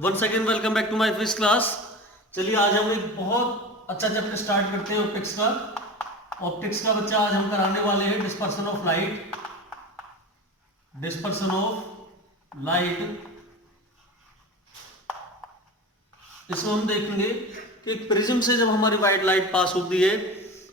Once again welcome back to my physics class. चलिए आज हम एक बहुत अच्छा चैप्टर स्टार्ट करते हैं ऑप्टिक्स का। ऑप्टिक्स का बच्चा आज हम कराने वाले हैं dispersion of light. Dispersion of light इसमें हम देखेंगे कि एक प्रिज्म से जब हमारी व्हाइट लाइट पास होती है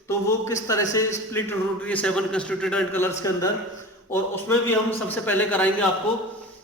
तो वो किस तरह से स्प्लिट होती है 7 कंस्टिट्यूएंट कलर्स के अंदर। और उसमें भी हम सबसे पहले कराएंगे आपको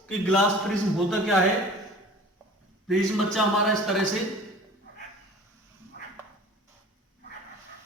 कि ग्लास प्रिज्म होता क्या है। प्रिज्म बच्चा हमारा इस तरह से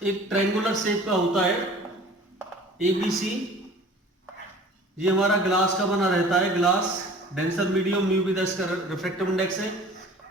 एक ट्रायंगुलर शेप का होता है ABC। ये हमारा ग्लास का बना रहता है। Glass denser medium mu B इसका रिफ्रैक्टिव इंडेक्स है।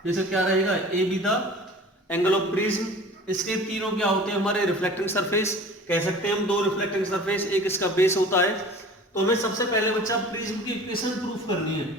जैसे क्या रहेगा A B the angle of prism. इसके तीनों क्या होते हैं हमारे रिफ्लेक्टिंग सरफेस कह सकते हैं हम। दो रिफ्लेक्टिंग सरफेस, एक इसका बेस होता है। तो हमें सबसे पहले बच्चा प्रिज्म की इक्वेशन प्रूफ करनी है।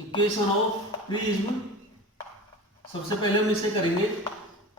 इक्वेशन ऑफ प्रिज्म सबसे पहले हम इसे करेंगे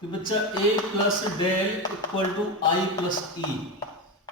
कि बच्चा A plus del equal to I plus E।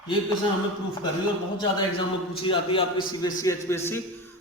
ये इक्वेशन हमें प्रूफ करनी है और बहुत ज्यादा एग्जाम में पूछी जाती है आपकी CBSE HPSC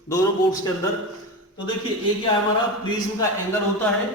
दोनों बोर्ड्स के अंदर। तो देखिए A क्या है हमारा प्रिज्म का एंगल होता है।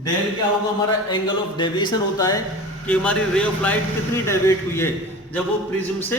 डेल क्या होगा हमारा एंगल ऑफ डेविएशन होता है कि हमारी रे ऑफ लाइट कितनी डेविएट हुई है जब वो प्रिज्म से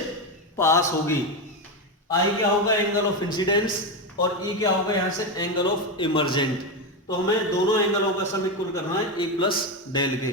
पास होगी। I क्या होगा एंगल ऑफ इंसिडेंस और E क्या होगा यहाँ से एंगल ऑफ इमर्जेंट। तो हमें दोनों एंगलों का सम इक्वल करना है A प्लस डेल के।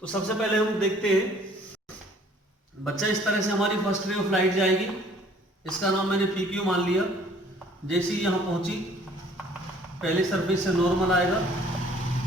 तो सबसे पहले हम देखते हैं बच्चा इस तरह से हमारी फर्स्ट रे ऑफ लाइट जाएगी। इसका नाम मैंने PQ मान लिया। जैसे ही यहाँ पहुंची पहले सरफेस से नॉर्मल आएगा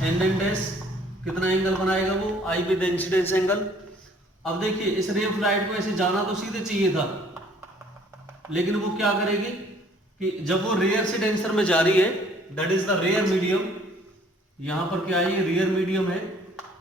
एंड डैश कितना एंगल बनाएगा वो I with the incidence angle. अब देखिए इस रे ऑफ लाइट को ऐसे जाना तो सीधे चाहिए था, लेकिन वो क्या करेगी कि जब वो रेयर से डेंसर में जा रही है that is the rare medium. यहां पर क्या है ये रेयर मीडियम है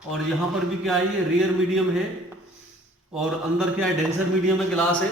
और यहां पर भी क्या है ये रेयर मीडियम है और अंदर क्या है डेंसर मीडियम है, ग्लास है।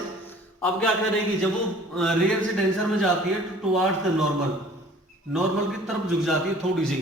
अब क्या करेगी जब वो रेयर से डेंसर में जाती है तो टुवार्ड्स द नॉर्मल, नॉर्मल की तरफ झुक जाती है थोड़ी सी।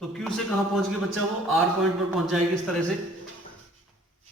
तो Q से कहां पहुंच गई बच्चा वो R पॉइंट पर पहुंच जाएगी इस तरह से।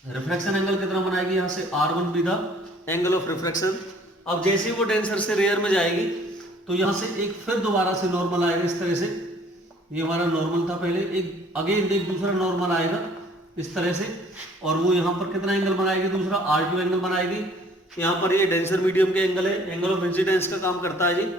रिफ्रैक्शन एंगल कितना बनाएगी यहाँ से R1 भी द एंगल ऑफ रिफ्रैक्शन। अब जैसे ही वो डेंसर से रेयर में जाएगी तो यहाँ से एक फिर दोबारा से नॉर्मल आएगा इस तरह से। ये हमारा नॉर्मल था पहले, एक अगेन एक दूसरा नॉर्मल आएगा इस तरह से और वो यहाँ पर कितना एंगल बनाएगी दूसरा R2 एंगल बनाएगी। यहाँ पर ये डेंसर मीडियम के एंगल है, एंगल ऑफ इंसिडेंस का काम करता है जी।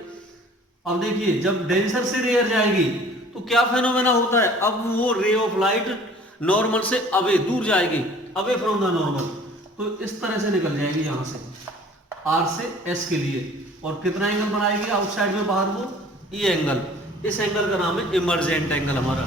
अब देखिए जब डेंसर से रेयर जाएगी तो क्या फेनोमेना होता है, अब वो रे ऑफ लाइट नॉर्मल से अवे दूर जाएगी, अवे फ्रॉम द नॉर्मल। तो इस तरह से निकल जाएगी यहाँ से R से S के लिए और कितना एंगल बनाएगी आउटसाइड में बाहर वो E एंगल। इस एंगल का नाम है इमर्जेंट एंगल हमारा।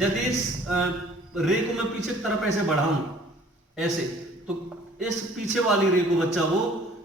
यदि इस रे को मैं पीछे की तरफ ऐसे बढ़ाऊं ऐसे तो इस पीछे वाली रे को बच्चा वो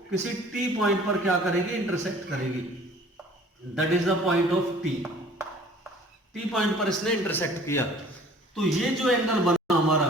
किसी T पॉइंट पर क्या करेगी इंटरसेक्ट करेगी। That is the point of T point पर इसने इंटरसेक्ट किया। तो ये जो एंगल बना हमारा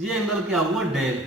ये एंगल क्या हुआ डेल,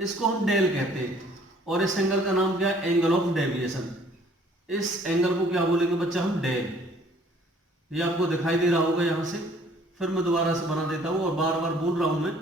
इसको हम डेल कहते हैं। और इस एंगल का नाम क्या है एंगल ऑफ डेविएशन। इस एंगल को क्या बोलेंगे बच्चा हम डेल। ये आपको दिखाई दे रहा होगा यहाँ से, फिर मैं दोबारा से बना देता हूँ और बार बार बोल रहा हूँ मैं।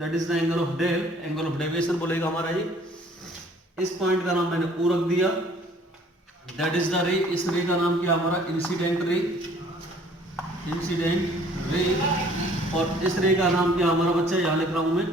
That is the angle of del, angle of deviation बोलेगा हमारा ये। इस पॉइंट का नाम मैंने O रख दिया। दैट इज द रे। इस रे का नाम क्या हमारा इंसिडेंट रे, इंसिडेंट रे। और इस रे का नाम क्या हमारा बच्चा यहाँ लिख रहा हूं मैं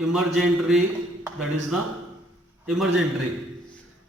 इमर्जेंट रे। दैट इज द इमर्जेंट रे।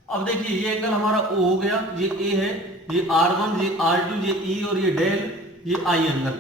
अब देखिए ये एंगल हमारा O हो गया, ये A है, ये R1, ये R2, ये E और ये डेल, ये I एंगल।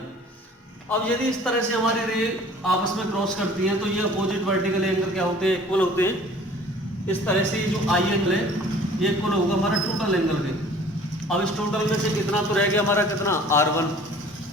अब यदि इस तरह से हमारी रे आपस में क्रॉस करती हैं तो ये अपोजिट वर्टिकल एंगल क्या होते हैं इक्वल होते हैं। इस तरह से जो I एंगल है ये इक्वल होगा हमारा टोटल एंगल के। अब इस टोटल में से इतना तो रह गया हमारा कितना R1।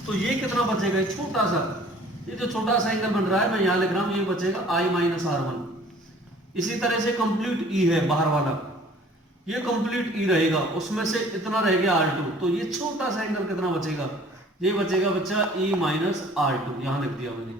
तो ये कितना बचेगा छोटा सा, ये जो छोटा सा एंगल बन रहा है मैं यहाँ लिख रहा हूँ ये बचेगा I माइनस R1। इसी तरह से कंप्लीट E है बाहर वाला, ये कंप्लीट E रहेगा, उसमें से इतना रह गया R2। तो ये छोटा सा एंगल कितना बचेगा, ये बचेगा बच्चा E माइनस R2, यहां लिख दिया मैंने।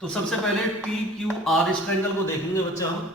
तो सबसे पहले TQR इस ट्रायंगल को देखेंगे बच्चा हम।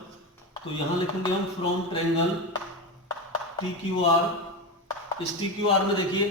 तो यहां लिखेंगे हम फ्रॉम ट्रायंगल TQR। इस TQR में देखिए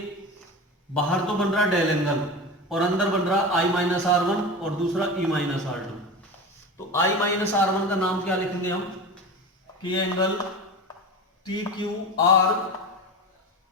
बाहर तो बन रहा डेल एंगल और अंदर बन रहा I माइनस R1 और दूसरा E माइनस R2। तो I माइनस R1 का नाम क्या लिखेंगे हम कि angle TQR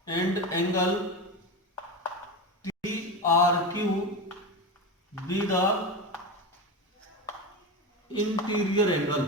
and angle TRQ be the interior angle,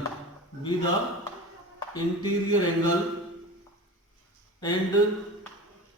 and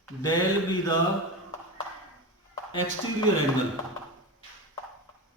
del be the exterior angle,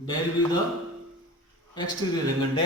del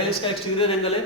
इसका एक्सटीरियर एंगल है।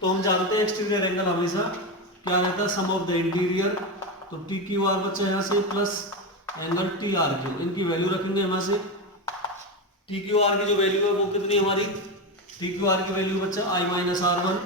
तो हम जानते हैं एक्सटीरियर एंगल हमेशा क्या रहता है, सम ऑफ द इंटीरियर। तो टी क्यू आर बच्चा यहाँ से plus angle T R Q, इनकी वैल्यू रखेंगे यहाँ से। टी क्यू आर की जो वैल्यू है वो कितनी हमारी, टी क्यू आर की वैल्यू बच्चा आई माइनस आर वन,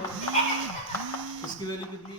इसकी वैल्यू कितनी,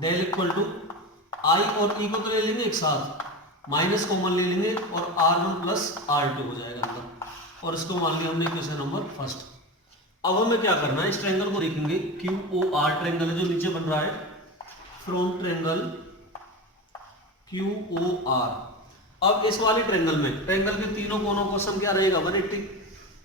डेल इक्वल टू आई और ई को तो ले लेंगे एक साथ, माइनस कॉमन ले लेंगे और R one plus R two हो जाएगा अंदर, और इसको मान लिया हमने इक्वेशन नंबर फर्स्ट। अब हमें क्या करना है, इस ट्रायंगल को देखेंगे, क्यू ओ आर ट्रायंगल है जो नीचे बन रहा है, from triangle Q O R. अब इस वाले ट्रायंगल में ट्रायंगल के तीनों कोनों का सम क्या रहेगा 180।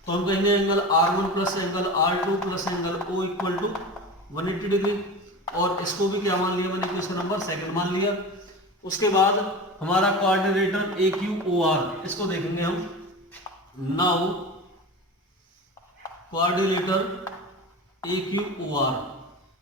तो हम कहेंगे angle R1 plus angle R2 plus angle O equal to 180 degree, और इसको भी क्या मान लिया मैंने, इक्वेशन नंबर सेकंड मान लिया। उसके बाद हमारा कोऑर्डिनेटर AQOR, इसको देखेंगे हम। नाउ कोऑर्डिनेटर AQOR,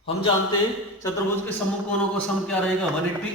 हम जानते हैं चतुर्भुज के समूह कोणों का सम क्या रहेगा 180।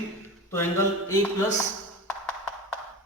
तो angle A plus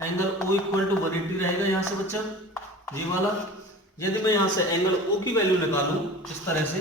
angle O equal to 180 रहेगा यहाँ से बच्चा, ये वाला। यदि मैं यहाँ से एंगल O की वैल्यू निकालूं इस तरह से,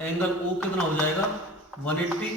एंगल O कितना हो जाएगा 180,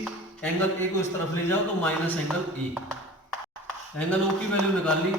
एंगल A को इस तरफ ले जाओ तो minus angle A। Angle O की वैल्यू निकाल ली,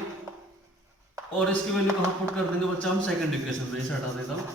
और इसकी वैल्यू कहाँ पुट कर देंगे बच्चा हम, सेकंड इक्वेशन में। इसे हटा देता हूँ,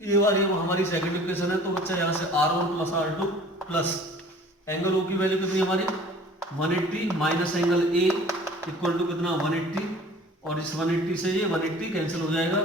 ये वाली हमारी सेकंड इक्वेशन है। तो बच्चा यहाँ से R1 plus R2 plus angle O की वैल्यू कितनी हमारी 180 minus angle A equal to कितना 180, और इस 180 से ये 180 कैंसिल हो जाएगा,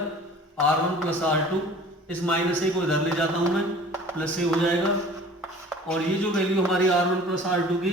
R1 प्लस R2, इस माइनस A को इधर ले जाता हूँ मैं, प्लस A हो जाएगा। और ये जो वैल्यू हमारी R1 प्लस R2 की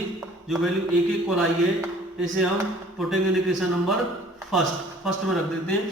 जो वैल्यू A के इक्वल आई है, इसे हम पुटेंगे इक्वेशन नंबर फर्स्ट में रख देते हैं।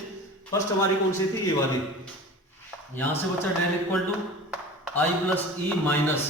फर्स्ट हमारी कौन सी थी, ये वाली। यहाँ से बच्चा del equal to I plus E minus,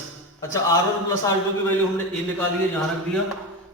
अच्छा R1 प्लस R2 की वैल्यू हमने A निकाली है, यहाँ रख दिया,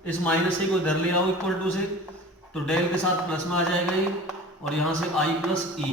इस माइनस A को इधर ले आओ इक्वल टू से, तो डेल के साथ प्लस में आ जाएगा ये, और यहाँ से I प्लस ई।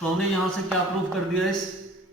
तो हमने यहाँ से क्या प्रूफ कर दिया इस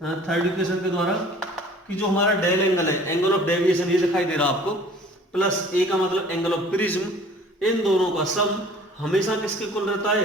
थर्ड इक्वेशन के द्वारा, कि जो हमारा डेल एंगल है, एंगल ऑफ डेविएशन ये दिखाई दे रहा आपको, प्लस A का मतलब एंगल ऑफ प्रिज्म, इन दोनों का सम हमेशा किसके इक्वल रहता है,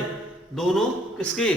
दोनों किसके,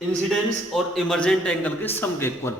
इंसिडेंस और इमर्जेंट एंगल के सम के इक्वल।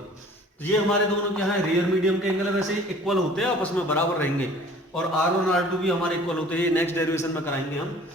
ये हमारे दोनों क्या है, रियर मीडियम के एंगल है, वैसे इक्वल होते हैं, आपस में बराबर रहेंगे, और R1 R2 भी हमारे इक्वल होते हैं, नेक्स्ट डेरिवेशन में कराएंगे हम।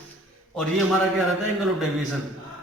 और ये हमारा क्या रहता है, एंगल ऑफ डेविएशन।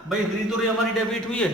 भाई इतनी तो रे हमारी डेविएट हुई है,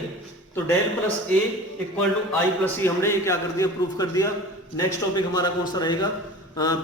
तो del plus A equal to I plus E, हमने ये क्या कर दिया, प्रूफ कर दिया। नेक्स्ट टॉपिक हमारा कौन सा रहेगा,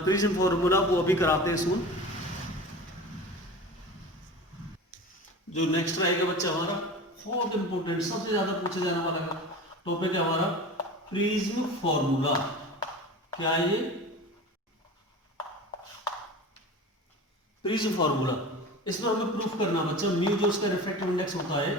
प्रिज्म फॉर्मूला, वो अभी कराते हैं सून। जो नेक्स्ट रहेगा बच्चा हमारा बहुत इंपॉर्टेंट, सबसे ज्यादा पूछे जाने वाला टॉपिक है हमारा प्रिज्म फॉर्मूला। क्या है ये, प्रिज्म फॉर्मूला। इसमें हमें प्रूफ करना बच्चा, म्यू जो उसका रिफ्रैक्टिव इंडेक्स होता है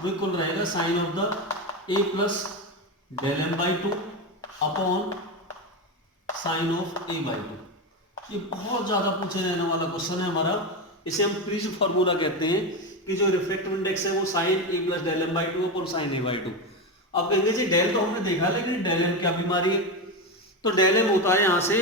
वो इक्वल रहेगा sine of the A plus del M by two upon sine of A by two. ये बहुत ज्यादा पूछे जाने वाला क्वेश्चन है हमारा, इसे हम प्रिज्म फॉर्मूला कहते हैं, कि जो रिफ्रैक्टिव इंडेक्स है वो sine A plus del M by two upon sine A by two. अब कहेंगे जी डेल तो हमने देखा, लेकिन डेल एम क्या बीमारी है, तो डेल एम होता है यहाँ से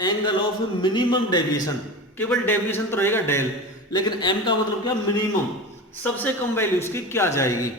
एंगल ऑफ मिनिमम डेविएशन, केवल डेविएशन तो रहेगा डेल, लेकिन एम का मतलब क्या, मिनिमम, सबसे कम वैल्यू उसकी क्या जाएगी,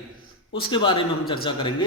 उसके बारे में हम चर्चा करेंगे।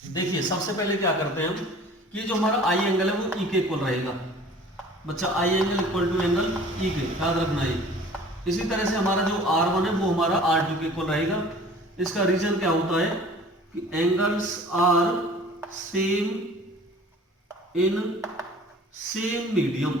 देखिए सबसे पहले क्या करते हैं हम, कि जो हमारा आई एंगल है वो ई के इक्वल रहेगा बच्चा, I angle equal to angle E के, याद रखना है। इसी तरह से हमारा जो R1 है वो हमारा R2 के इक्वल रहेगा। इसका रीजन क्या होता है कि angles are same in same medium,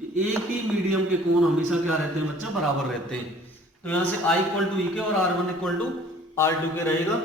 कि एक ही मीडियम के कोण हमेशा क्या रहते हैं बच्चा, बराबर रहते हैं। तो यहाँ से I इक्वल टू ई के और R1 इक्वल टू R2 के रहेगा।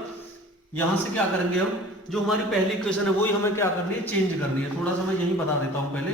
यहाँ से क्या करेंगे हम, जो हमारी पहली इक्वेशन है वही हमें क्या करनी है, चेंज करनी है। थोड़ा सा मैं यही बता देता हूँ पहले,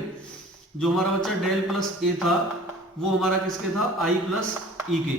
जो हमारा बच्चा डेल प्लस A था वो हमारा किसके था, I प्लस ई के।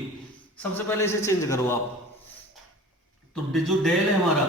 सबसे पहले इसे चेंज करो आप, तो जो डेल है हमारा,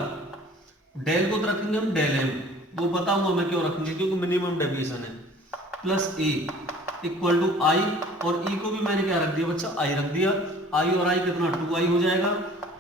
डेल को तो रखेंगे हम डेल एम, वो बताऊंगा मैं क्यों रखेंगे, क्योंकि मिनिमम डेविएशन है, प्लस A इक्वल टू आई, और ई को भी मैंने क्या रख दिया बच्चा, आई रख दिया। आई और आई कितना, 2i हो जाएगा,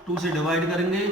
2 से डिवाइड करेंगे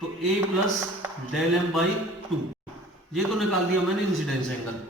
तो a plus del M by 2। ये तो निकाल दिया मैंने इंसिडेंस एंगल,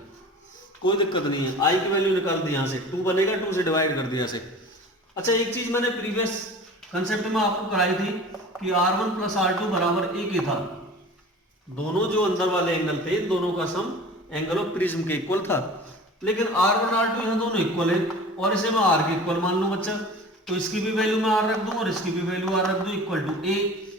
कोई दिक्कत नहीं है। आई की वैल्यू निकाल दी, यहाँ से 2 बनेगा, 2 से डिवाइड कर दिया से। अच्छा, एक चीज मैंने प्रीवियस कंसेप्ट में आपको कराई थी कि R1 प्लस R2 बराबर एक ही था। दोनों जो अंदर वाले एंगल थे, दोनों का सम एंगल ऑफ प्रिज्म के इक्वल था। लेकिन R1 R2 यहाँ दोनों इक्वल है, और इसे मैं R के इक्वल मान लूँ बच्चा, तो इसकी भी वैल्यू मैं R रख दूँ और इसकी भी वैल्यू R रख दूँ, equal to A।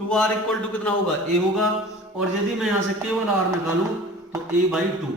2R equal to कितना होगा, A होगा। और यदि मैं यहाँ से केवल R निकालूँ तो A बाई 2।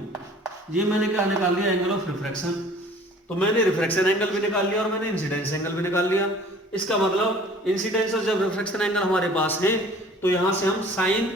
ये मैंने क्या निकाल लिया, एंगल ऑफ रिफ्रैक्शन। तो मैंने रिफ्रैक्शन एंगल भी निकाल लिया और मैंने इंसिडेंस एंगल भी निकाल लिया। इसका मतलब इंसिडेंस और जब रिफ्रैक्शन एंगल हमारे पास है तो यहाँ से हम साइन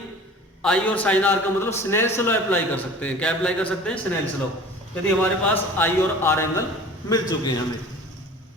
आई और साइन आर का मतलब स्नेल्स लॉ अप्लाई कर सकते हैं। क्या अप्लाई कर सकते हैं, स्नेल्स लॉ, यदि हमारे पास आई और आर एंगल मिल चुके हैं हमें।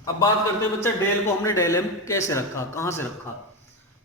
अब बात करते हैं बच्चा, डेल को हमने डेल एम कैसे रखा, कहाँ से रखा,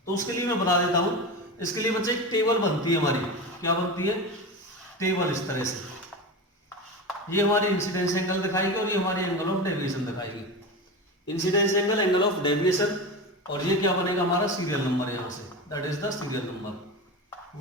तो उसके लिए मैं बता देता हूँ। इसके लिए बच्चे एक टेबल बनती है हमारी, क्या बनती है, टेबल इस तरह से। ये हमारी इंसिडेंस एंगल दिखाएगी और ये हमारी एंगल ऑफ डेविएशन दिखाएगी। Incidence angle, angle of deviation, और ये क्या बनेगा हमारा सीरियल नंबर, यहाँ say that is the serial number.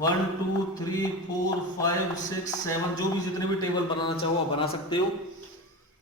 1 2 3 4 5 6 7 जो भी जितने भी टेबल बनाना चाहो आप बना सकते हो।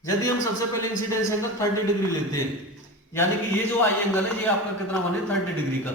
यदि हम सबसे पहले इंसिडेंस एंगल 30 डिग्री लेते हैं, यानी कि ये जो आई एंगल है ये आपका कितना बने 30 डिग्री का,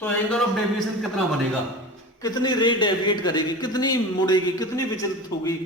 तो एंगल ऑफ डेविएशन कितना बनेगा, कितनी रे डेविएट करेगी, कितनी मुड़ेगी, कितनी विचलित होगी।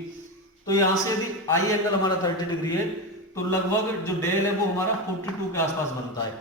तो यहाँ से यदि आई एंगल हमारा 30 डिग्री है तो लगभग जो डेल है वो हमारा 42 के आसपास बनता है।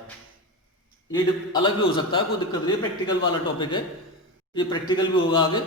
ये अलग भी हो सकता है, कोई दिक्कत नहीं, प्रैक्टिकल वाला टॉपिक है, ये प्रैक्टिकल भी होगा आगे,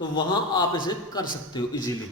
तो वहां आप इसे कर सकते हो इजीली,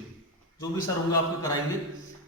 जो भी सर होंगे आपको कराएंगे।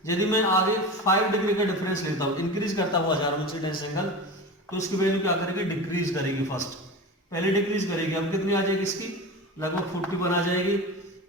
यदि मैं आगे 5 डिग्री का डिफरेंस लेता हूँ, इंक्रीज करता हुआ जा रहा हूँ इंसिडेंस एंगल, तो इसकी वैल्यू क्या करेगी, डिक्रीज करेगी। फर्स्ट पहले डिक्रीज करेगी, अब कितनी आ जाएगी इसकी, लगभग 40 बना जाएगी।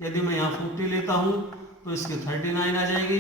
यदि मैं यहाँ 40 लेता हूँ तो इसकी 39 आ जाएगी।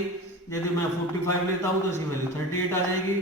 यदि मैं 45 लेता हूँ तो इसकी वैल्यू 38 आ जाएगी।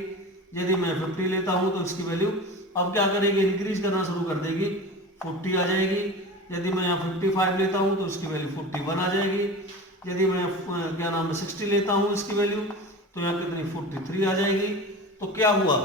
यदि मैं 50 लेता हूँ तो इसकी वैल्यू अब क्या करेगी, इंक्रीज करना शुरू कर देगी, 40 आ जाएगी। यदि मैं यहाँ 55 लेता हूँ तो इसकी वैल्यू 41 आ जाएगी। यदि मैं क्या नाम है 60 लेता हूँ इसकी वैल्यू, तो यहाँ कितनी 43 आ जाएगी। तो क्या हुआ,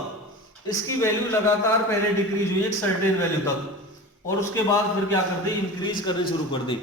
इसकी वैल्यू लगातार पहले डिक्रीज हुई एक सर्टेन वैल्यू तक, और उसके बाद फिर क्या कर दी, इंक्रीज करनी शुरू कर दी।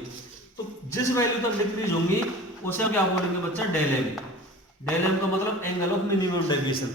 तो जिस वैल्यू तक डिक्रीज होंगी उसे हम क्या बोलेंगे बच्चा, डेल एम। डेल एम का मतलब एंगल ऑफ मिनिमम डेविएशन।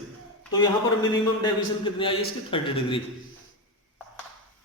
तो यहाँ पर मिनिमम डेविएशन कितनी आई इसकी, 30 डिग्री,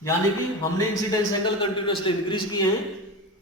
यानी कि हमने इंसिडेंस एंगल कंटिन्यूअसली इंक्रीज किए हैं।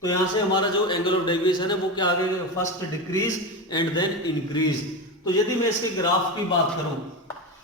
तो यहाँ से हमारा जो एंगल ऑफ डेविएशन है वो क्या आ गया, first decrease and then increase. तो यदि मैं इसके ग्राफ की बात करूं,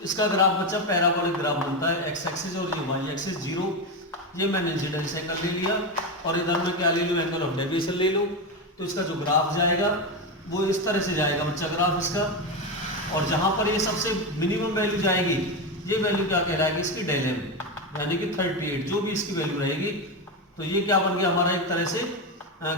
इसका ग्राफ बच्चा पैराबोलिक ग्राफ बनता है, एक्स एक्सिस और ये वाई एक्सिस 0। ये मैंने इंसिडेंस एंगल ले लिया और इधर में क्या ले लूँ, एंगल ऑफ डेविएशन ले लूँ। तो इसका जो ग्राफ जाएगा वो इस तरह से जाएगा बच्चा ग्राफ इसका, और जहां पर ये सबसे मिनिमम वैल्यू जाएगी, ये वैल्यू क्या कहलाएगी इसकी, डेल एम, यानी कि 38 जो भी इसकी वैल्यू रहेगी। तो ये क्या बन गया हमारा, एक तरह से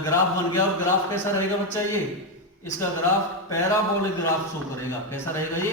ग्राफ बन गया। और ग्राफ कैसा रहेगा बच्चा, ये इसका ग्राफ पैराबोलिक ग्राफ शो करेगा। कैसा रहेगा, ये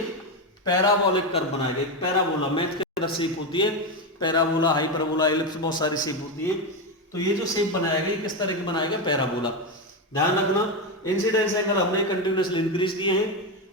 पैराबोलिक कर्व बनाएगा, एक पैराबोला, मैथ के अंदर शेप होती है पैराबोला, हाइपरबोला, एलिप्स, बहुत सारी शेप होती है। तो ये जो शेप बनाएगा ये किस तरह की बनाएगा, पैराबोला। ध्यान रखना, इंसिडेंस एंगल हमने कंटिन्यूअसली इंक्रीज किए हैं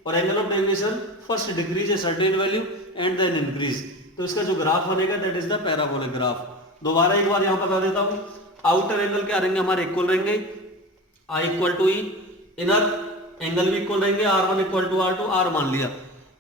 और angle of deviation first decrease है certain value and then increase. तो इसका जो ग्राफ बनेगा that is the parabolic graph. दोबारा एक बार यहां बता देता हूं, आउटर एंगल क्या रहेंगे हमारे, इक्वल रहेंगे, I equal to E, inner angle भी इक्वल रहेंगे, R1 equal to R2, R मान लिया।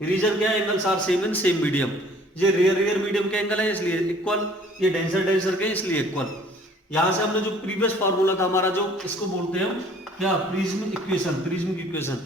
रीजन क्या है, angles are same in same medium. ये रियर मीडियम के एंगल है इसलिए इक्वल, ये डेंसर के इसलिए इक्वल। यहां से हमने जो प्रीवियस फार्मूला था हमारा, जो इसको बोलते हैं हम क्या, प्रिज्म इक्वेशन, प्रिज्म की equation,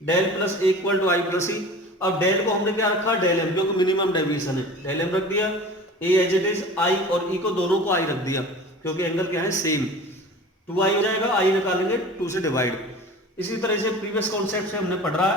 del plus A equal to I plus E. अब डेल को हमने क्या रखा, डेल एम, क्योंकि मिनिमम डेविएशन है, डेल एम रख दिया। A as it is, I और ई को दोनों को आई रख दिया, क्योंकि एंगल क्या है सेम। 2i हो जाएगा, आई निकालेंगे 2 से डिवाइड। इसी तरह से प्रीवियस कॉन्सेप्ट से हमने पढ़ रहा है,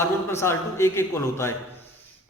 R1 प्लस R2 एक इक्वल होता है।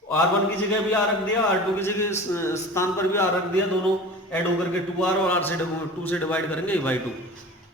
R1 की जगह भी R रख दिया, R2 की जगह स्थान पर भी R रख दिया, दोनों ऐड होकर के 2R और R से 2 से डिवाइड करेंगे a/2।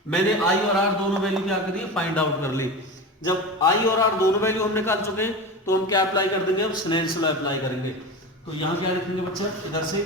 मैंने I और R दोनों वैल्यू क्या कर दी, फाइंड आउट कर ली। जब I और R दोनों वैल्यू हम निकाल चुके हैं तो हम क्या अप्लाई कर देंगे, अब स्नेल्स लॉ अप्लाई करेंगे। तो यहाँ क्या लिखेंगे बच्चा, इधर से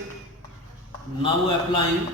नाउ अप्लाइंग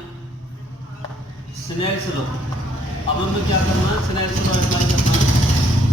स्नेल्स लॉ। अब हमें क्या करना है, स्नेल्स लॉ अप्लाई करना है।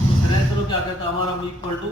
तो ग्रह चलो क्या कहता है हमारा b equal to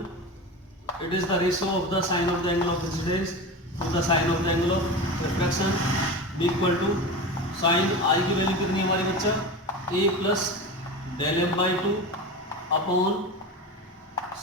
it is the ratio of the sine of the angle of incidence to the sine of the angle of reflection. b equal to sine I की वैल्यू कितनी है हमारी बच्चा a plus del m by two upon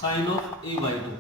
sine of a by two.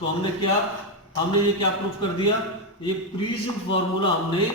तो हमने ये क्या proof कर दिया, ये प्रिज्म फॉर्मूला हमने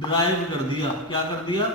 ड्राइव कर दिया। क्या कर दिया,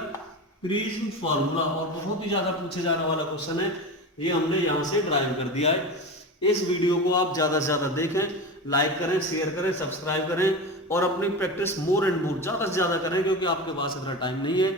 प्रिज्म फॉर्मूला। और बहुत ही ज्यादा पूछे जाने वाला क्वेश्चन है, ये हमने यहाँ से ड्राइव कर दिया है। इस वीडियो को आप ज्यादा से ज्यादा देखें, लाइक करें, शेयर करें, सब्सक्राइब करें और अपनी प्रैक्टिस मोर एंड मोर ज्यादा से ज्यादा करें, क्योंकि आपके पास इतना टाइम नहीं है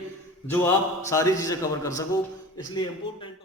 जो आप सारी चीजें कवर कर सको। इसलिए इम्पोर्टेंट